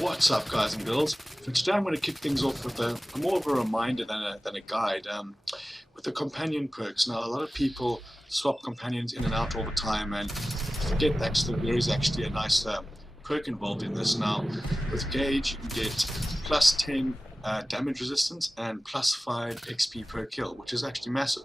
What's up, guys and girls? For today I'm going to kick things off with more of a reminder than a guide with the companion perks. Now, a lot of people swap companions in and out all the time and forget that there is actually a nice perk involved in this. Now, with Gage, you can get plus 10 damage resistance and plus 5 XP per kill, which is actually massive.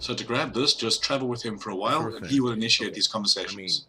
So to grab this, just travel with him for a while, and he will initiate these conversations.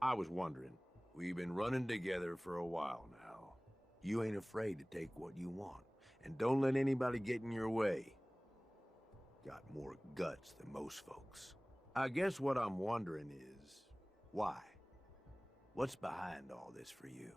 I was wondering, we've been running together for a while now. You ain't afraid to take what you want, and don't let anybody get in your way. Got more guts than most folks. I guess what I'm wondering is, why? What's behind all this for you?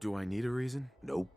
Do I need a reason? Nope.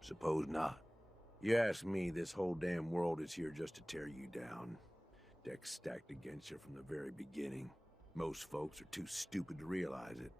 Suppose not. You ask me, this whole damn world is here just to tear you down. Deck stacked against you from the very beginning. Most folks are too stupid to realize it.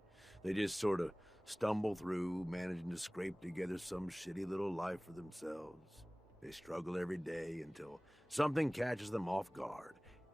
They just sort of stumble through, managing to scrape together some shitty little life for themselves. They struggle every day until something catches them off guard,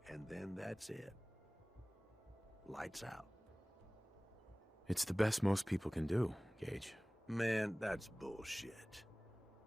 and then that's it. Lights out. It's the best most people can do, Gage. Man, that's bullshit.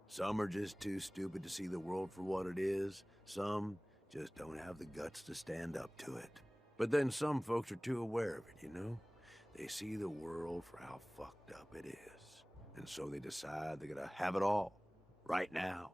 Some are just too stupid to see the world for what it is. Some just don't have the guts to stand up to it. But then some folks are too aware of it, you know? They see the world for how fucked up it is. And so they decide they're gonna have it all. Right now.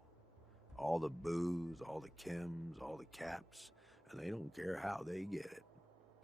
All the booze, all the chems, all the caps. And they don't care how they get it.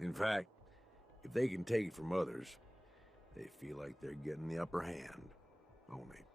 In fact, if they can take it from others, they feel like they're getting the upper hand. Only,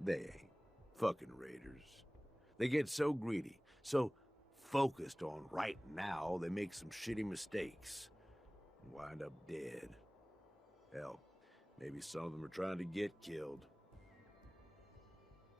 they ain't. Fucking raiders. They get so greedy, so focused on right now, they make some shitty mistakes and wind up dead. Hell, maybe some of them are trying to get killed.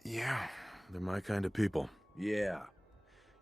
Yeah, they're my kind of people. Yeah,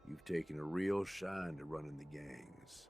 you've taken a real shine to running the gangs.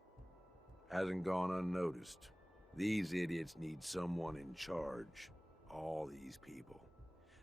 Hasn't gone unnoticed. These idiots need someone in charge. All these people.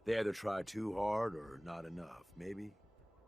They either try too hard or not enough. Maybe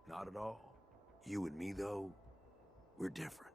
not at all. You and me, though, we're different.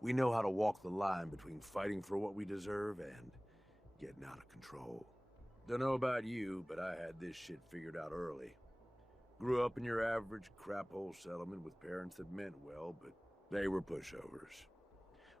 We know how to walk the line between fighting for what we deserve and getting out of control. Don't know about you, but I had this shit figured out early. Grew up in your average crap-hole settlement with parents that meant well, but they were pushovers.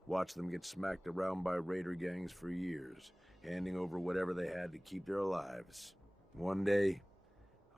Watched them get smacked around by raider gangs for years, handing over whatever they had to keep their lives. One day,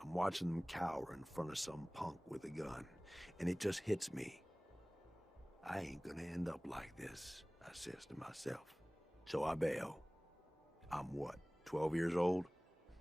I'm watching them cower in front of some punk with a gun, and it just hits me. I ain't gonna end up like this, I says to myself. So I bail. I'm what, 12 years old?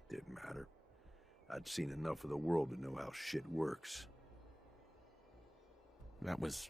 Didn't matter. I'd seen enough of the world to know how shit works. That was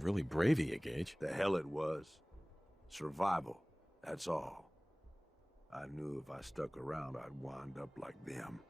really brave of you, Gage. The hell it was. Survival, that's all. I knew if I stuck around, I'd wind up like them.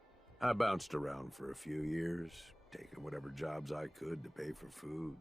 I bounced around for a few years, taking whatever jobs I could to pay for food,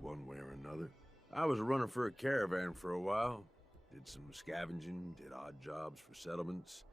one way or another. I was running for a caravan for a while, did some scavenging, did odd jobs for settlements.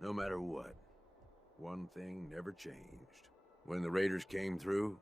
No matter what, one thing never changed. When the raiders came through,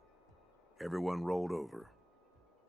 everyone rolled over.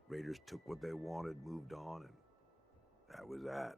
Raiders took what they wanted, moved on, and that was that.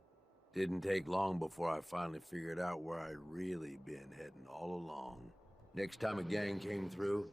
Didn't take long before I finally figured out where I'd really been heading all along. Next time a gang came through,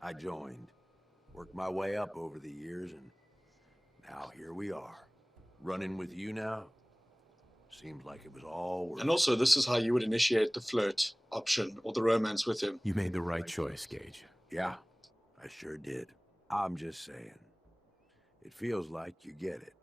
I joined. Worked my way up over the years, and now here we are. Running with you now? Seems like it was all worth it. And also, this is how you would initiate the flirt option or the romance with him. You made the right choice, Gage. Yeah, I sure did. I'm just saying, it feels like you get it.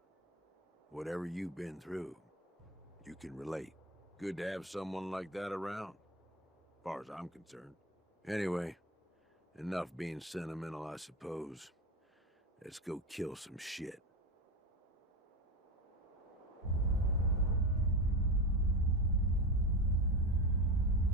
Whatever you've been through, you can relate. Good to have someone like that around, as far as I'm concerned. Anyway, enough being sentimental, I suppose. Let's go kill some shit.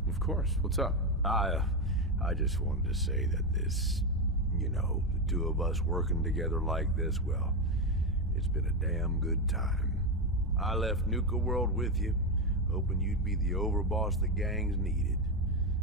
Of course. What's up? I just wanted to say that this, you know, the two of us working together like this, well, it's been a damn good time. I left Nuka-World with you, hoping you'd be the overboss the gangs needed.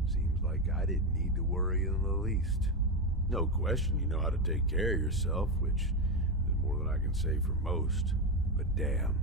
Seems like I didn't need to worry in the least. No question you know how to take care of yourself, which is more than I can say for most. But damn,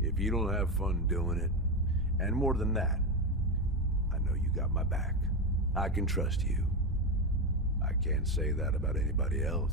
If you don't have fun doing it, and more than that, I know you got my back. I can trust you. I can't say that about anybody else.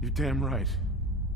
You're damn right.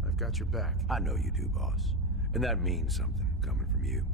I've got your back. I know you do, boss. And that means something coming from you.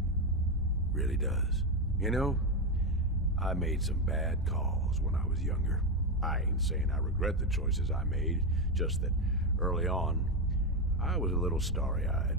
Really does. You know, I made some bad calls when I was younger. I ain't saying I regret the choices I made, just that early on, I was a little starry-eyed.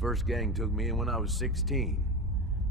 First gang took me in when I was 16.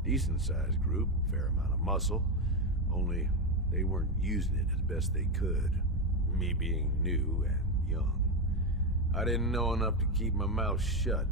Decent-sized group, fair amount of muscle, only they weren't using it as best they could. Me being new and young. I didn't know enough to keep my mouth shut.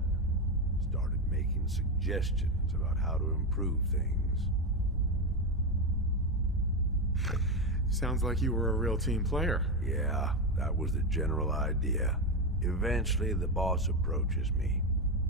Started making suggestions about how to improve things. Sounds like you were a real team player. Yeah, that was the general idea. Eventually, the boss approaches me.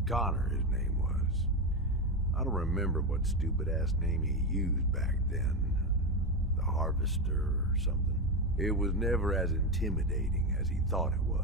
Connor, his name was. I don't remember what stupid-ass name he used back then. The Harvester or something. It was never as intimidating as he thought it was.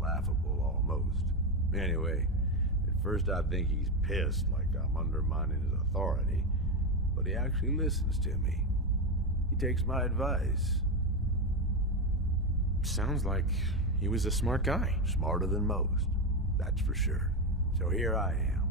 Laughable, almost. Anyway, at first I think he's pissed, like I'm undermining his authority. But he actually listens to me. He takes my advice. Sounds like he was a smart guy. Smarter than most, that's for sure. So here I am,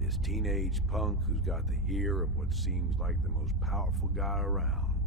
this teenage punk who's got the ear of what seems like the most powerful guy around.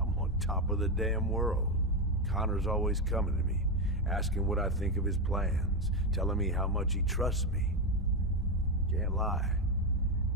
I'm on top of the damn world. Connor's always coming to me, asking what I think of his plans, telling me how much he trusts me. Can't lie,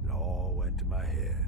it all went to my head.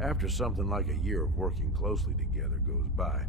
After something like a year of working closely together goes by,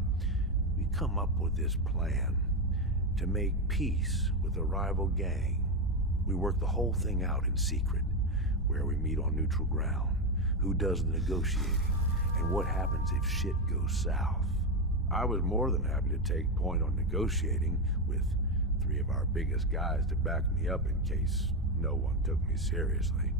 we come up with this plan to make peace with a rival gang. We work the whole thing out in secret, where we meet on neutral ground, who does the negotiating, and what happens if shit goes south. I was more than happy to take point on negotiating with 3 of our biggest guys to back me up in case no one took me seriously.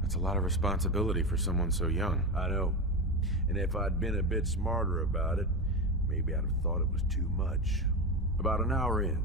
That's a lot of responsibility for someone so young. I know. And if I'd been a bit smarter about it, maybe I'd have thought it was too much. About an hour in,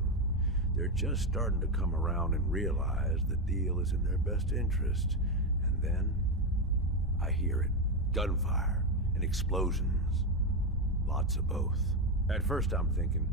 they're just starting to come around and realize the deal is in their best interest. And then, I hear it. Gunfire and explosions. Lots of both. At first I'm thinking,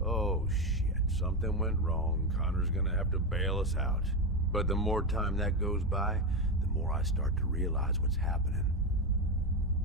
oh shit, something went wrong. Connor's gonna have to bail us out. But the more time that goes by, the more I start to realize what's happening.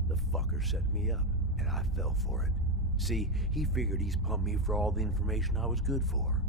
The fucker set me up, and I fell for it. See, he figured he's pumped me for all the information I was good for.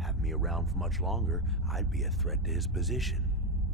Have me around for much longer, I'd be a threat to his position.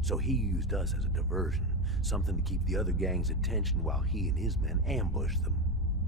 So he used us as a diversion, something to keep the other gang's attention while he and his men ambush them.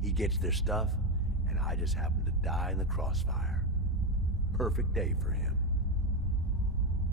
He gets their stuff, and I just happen to die in the crossfire. Perfect day for him.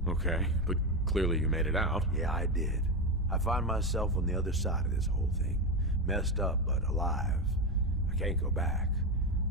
Okay, but clearly you made it out. Yeah, I did. I find myself on the other side of this whole thing. Messed up, but alive. I can't go back.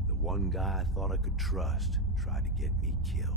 The one guy I thought I could trust tried to get me killed.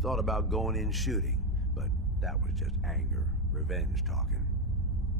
Thought about going in shooting, but that was just anger, revenge talking.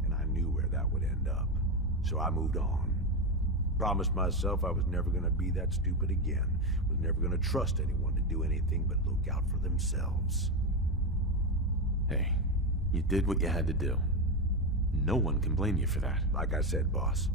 And I knew where that would end up. So I moved on. Promised myself I was never gonna be that stupid again. Was never gonna trust anyone to do anything but look out for themselves. Hey, you did what you had to do. No one can blame you for that. Like I said, boss,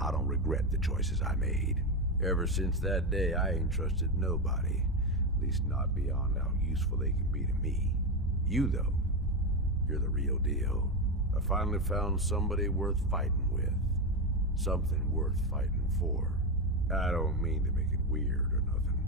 I don't regret the choices I made. Ever since that day, I ain't trusted nobody. At least not beyond how useful they can be to me. You, though, you're the real deal. I finally found somebody worth fighting with. Something worth fighting for. I don't mean to make it weird or nothing.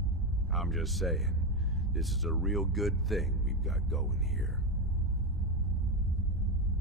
I'm just saying, this is a real good thing we've got going here.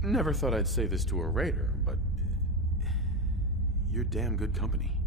Never thought I'd say this to a raider, but you're damn good company.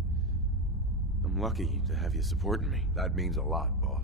I'm lucky to have you supporting me. That means a lot, boss.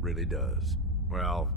Really does. Well,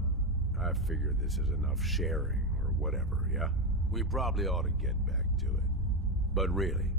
I figure this is enough sharing or whatever, yeah? We probably ought to get back to it. But really,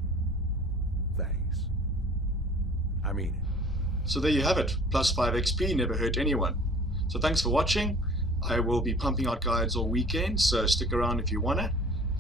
thanks. I mean it. So there you have it. +5 XP never hurt anyone. So thanks for watching. I will be pumping out guides all weekend, so stick around if you wanna,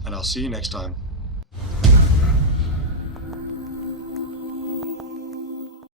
and I'll see you next time.